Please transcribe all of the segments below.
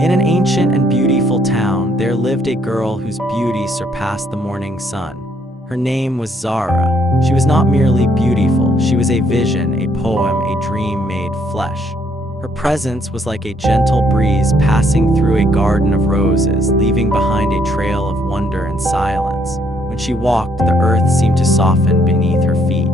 In an ancient and beautiful town, there lived a girl whose beauty surpassed the morning sun. Her name was Zara. She was not merely beautiful, she was a vision, a poem, a dream made flesh. Her presence was like a gentle breeze passing through a garden of roses, leaving behind a trail of wonder and silence. When she walked, the earth seemed to soften beneath her feet.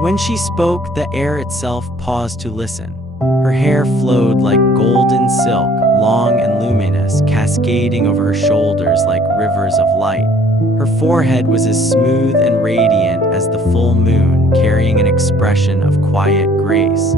When she spoke, the air itself paused to listen. Her hair flowed like golden silk, long and luminous, cascading over her shoulders like rivers of light. Her forehead was as smooth and radiant as the full moon, carrying an expression of quiet grace.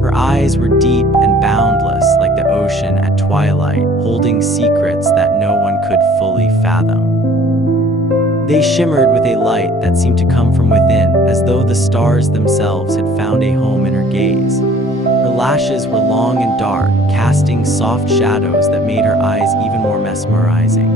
Her eyes were deep and boundless, like the ocean at twilight, holding secrets that no one could fully fathom. They shimmered with a light that seemed to come from within, as though the stars themselves had found a home in her gaze. Her lashes were long and dark, casting soft shadows that made her eyes even more mesmerizing.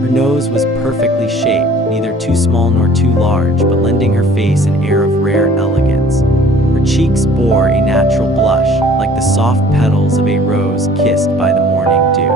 Her nose was perfectly shaped, neither too small nor too large, but lending her face an air of rare elegance. Her cheeks bore a natural blush, like the soft petals of a rose kissed by the morning dew.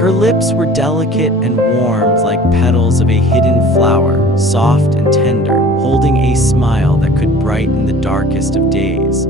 Her lips were delicate and warm like petals of a hidden flower, soft and tender, holding a smile that could brighten the darkest of days.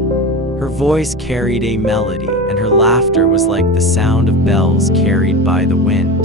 Her voice carried a melody, and her laughter was like the sound of bells carried by the wind.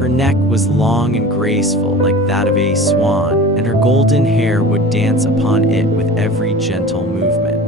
Her neck was long and graceful, like that of a swan, and her golden hair would dance upon it with every gentle movement.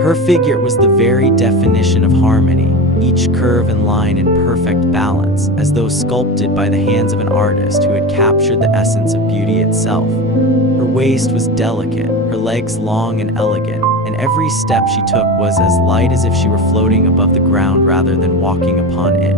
Her figure was the very definition of harmony, each curve and line in perfect balance, as though sculpted by the hands of an artist who had captured the essence of beauty itself. Her waist was delicate, her legs long and elegant, and every step she took was as light as if she were floating above the ground rather than walking upon it.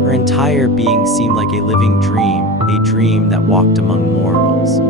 Her entire being seemed like a living dream, a dream that walked among mortals.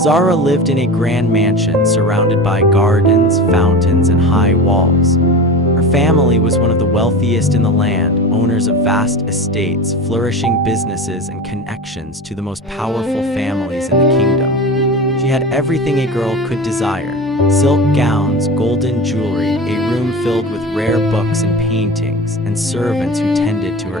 Zara lived in a grand mansion surrounded by gardens, fountains, and high walls. Her family was one of the wealthiest in the land, owners of vast estates, flourishing businesses, and connections to the most powerful families in the kingdom. She had everything a girl could desire: silk gowns, golden jewelry, a room filled with rare books and paintings, and servants who tended to her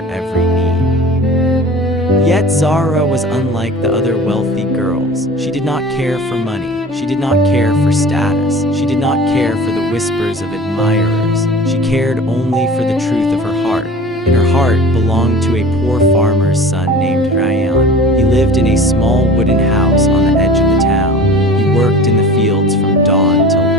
every need. Yet Zara was unlike the other wealthy girls. She did not care for money. She did not care for status. She did not care for the whispers of admirers. She cared only for the truth of her heart. And her heart belonged to a poor farmer's son named Ryan. He lived in a small wooden house on the edge of the town. He worked in the fields from dawn till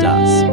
dusk.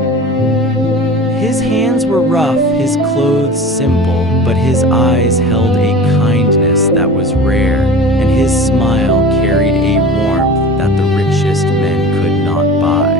His hands were rough, his clothes simple, but his eyes held a kindness that was rare, and his smile carried a warmth that the richest men could not buy.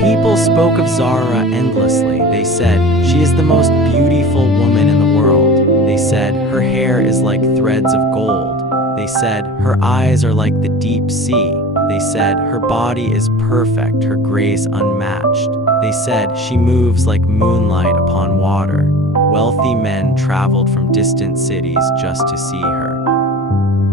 People spoke of Zara endlessly. They said, "She is the most beautiful woman in the world." They said, "Her hair is like threads of gold." They said, "Her eyes are like the deep sea." They said, "Her body is perfect, her grace unmatched." They said, "She moves like moonlight upon water." Wealthy men traveled from distant cities just to see her.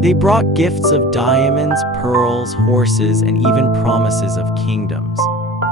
They brought gifts of diamonds, pearls, horses, and even promises of kingdoms.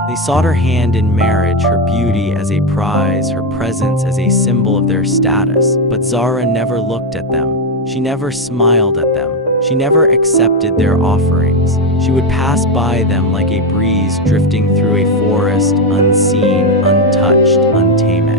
They sought her hand in marriage, her beauty as a prize, her presence as a symbol of their status. But Zara never looked at them. She never smiled at them. She never accepted their offerings. She would pass by them like a breeze drifting through a forest, unseen, untouched, untamed.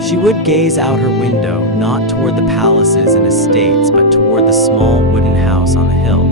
She would gaze out her window, not toward the palaces and estates, but toward the small wooden house on the hill.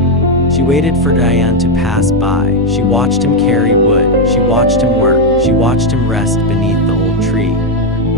She waited for Ryan to pass by. She watched him carry wood. She watched him work. She watched him rest beneath the old tree.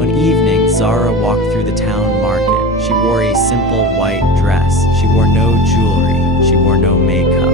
One evening, Zara walked through the town market. She wore a simple white dress. She wore no jewelry. She wore no makeup.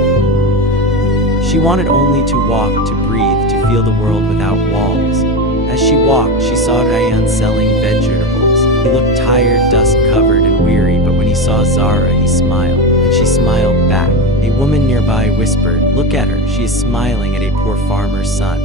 She wanted only to walk, to breathe, to feel the world without walls. As she walked, she saw Ryan selling vegetables. He looked tired, dust-covered, and weary, but when he saw Zara, he smiled, and she smiled back. A woman nearby whispered, "Look at her, she is smiling at a poor farmer's son."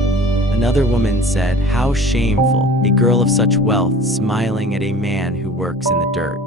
Another woman said, "How shameful, a girl of such wealth smiling at a man who works in the dirt."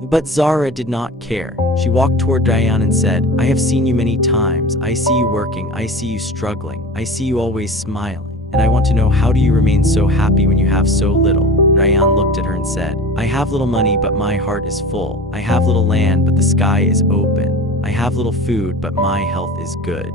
But Zara did not care. She walked toward Ryan and said, "I have seen you many times. I see you working. I see you struggling. I see you always smiling." and I want to know, how do you remain so happy when you have so little? Ryan looked at her and said, I have little money, but my heart is full. I have little land, but the sky is open. I have little food, but my health is good.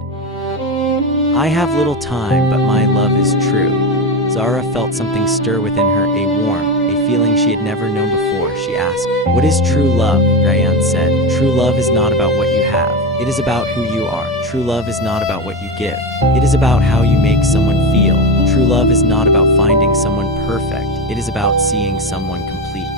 I have little time, but my love is true. Zara felt something stir within her, a warmth, a feeling she had never known before. She asked, what is true love? Ryan said, true love is not about what you have. It is about who you are. True love is not about what you give. It is about how you make someone feel. True love is not about finding someone perfect. It is about seeing someone completely.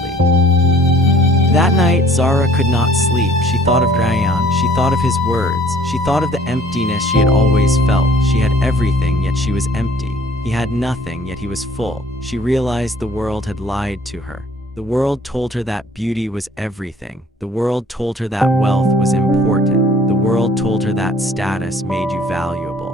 That night, Zara could not sleep. She thought of Ryan. She thought of his words. She thought of the emptiness she had always felt. She had everything, yet she was empty. He had nothing, yet he was full. She realized the world had lied to her. The world told her that beauty was everything. The world told her that wealth was important. The world told her that status made you valuable.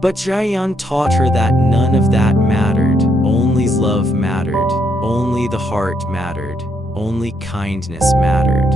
But Ryan taught her that none of that mattered. Only love mattered. Only the heart mattered. Only kindness mattered.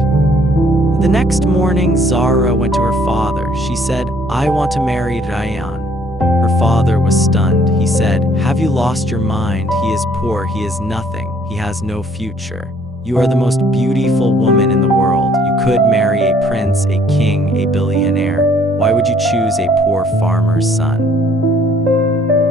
The next morning, Zara went to her father. She said, I want to marry Ryan. Her father was stunned. He said, have you lost your mind? He is poor. He is nothing. He has no future. You are the most beautiful woman in the world. You could marry a prince, a king, a billionaire. Why would you choose a poor farmer's son?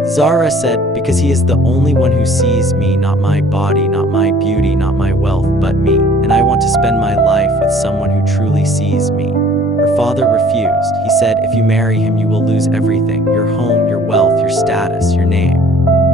Zara said, because he is the only one who sees me, not my body, not my beauty, not my wealth, but me. And I want to spend my life with someone who truly sees me. Her father refused. He said, if you marry him, you will lose everything. Your home, your wealth, your status, your name.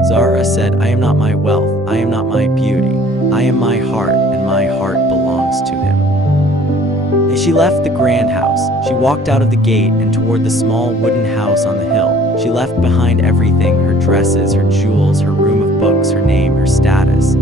Zara said, I am not my wealth. I am not my beauty. I am my heart, and my heart belongs to him. As she left the grand house, she walked out of the gate and toward the small wooden house on the hill. She left behind everything, her dresses, her jewels, her room of books, her name, her status.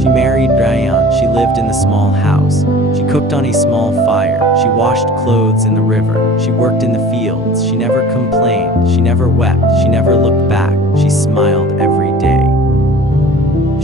She married Ryan. She lived in the small house. She cooked on a small fire. She washed clothes in the river. She worked in the fields. She never complained. She never wept. She never looked back. She smiled every day.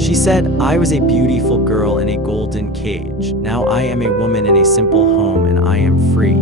She said, I was a beautiful girl in a golden cage. Now I am a woman in a simple home, and I am free.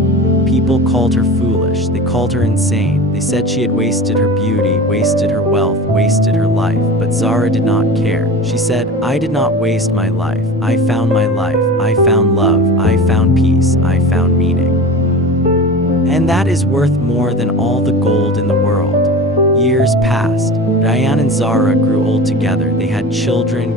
People called her foolish. They called her insane. They said she had wasted her beauty, wasted her wealth, wasted her life. But Zara did not care. She said, I did not waste my life. I found my life. I found love. I found peace. I found meaning. And that is worth more than all the gold in the world. Years passed. Ryan and Zara grew old together. They had children,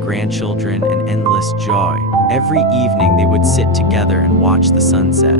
grandchildren, and endless joy. Every evening they would sit together and watch the sunset.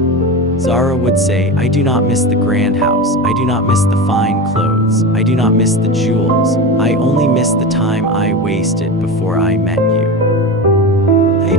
Zara would say, I do not miss the grand house. I do not miss the fine clothes. I do not miss the jewels. I only miss the time I wasted before I met you.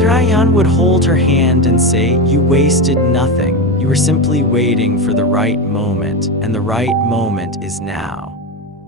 Ryan would hold her hand and say, you wasted nothing. You were simply waiting for the right moment, and the right moment is now.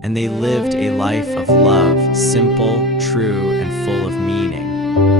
And they lived a life of love, simple, true, and full of meaning.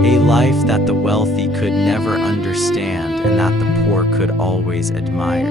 A life that the wealthy could never understand and that the poor could always admire.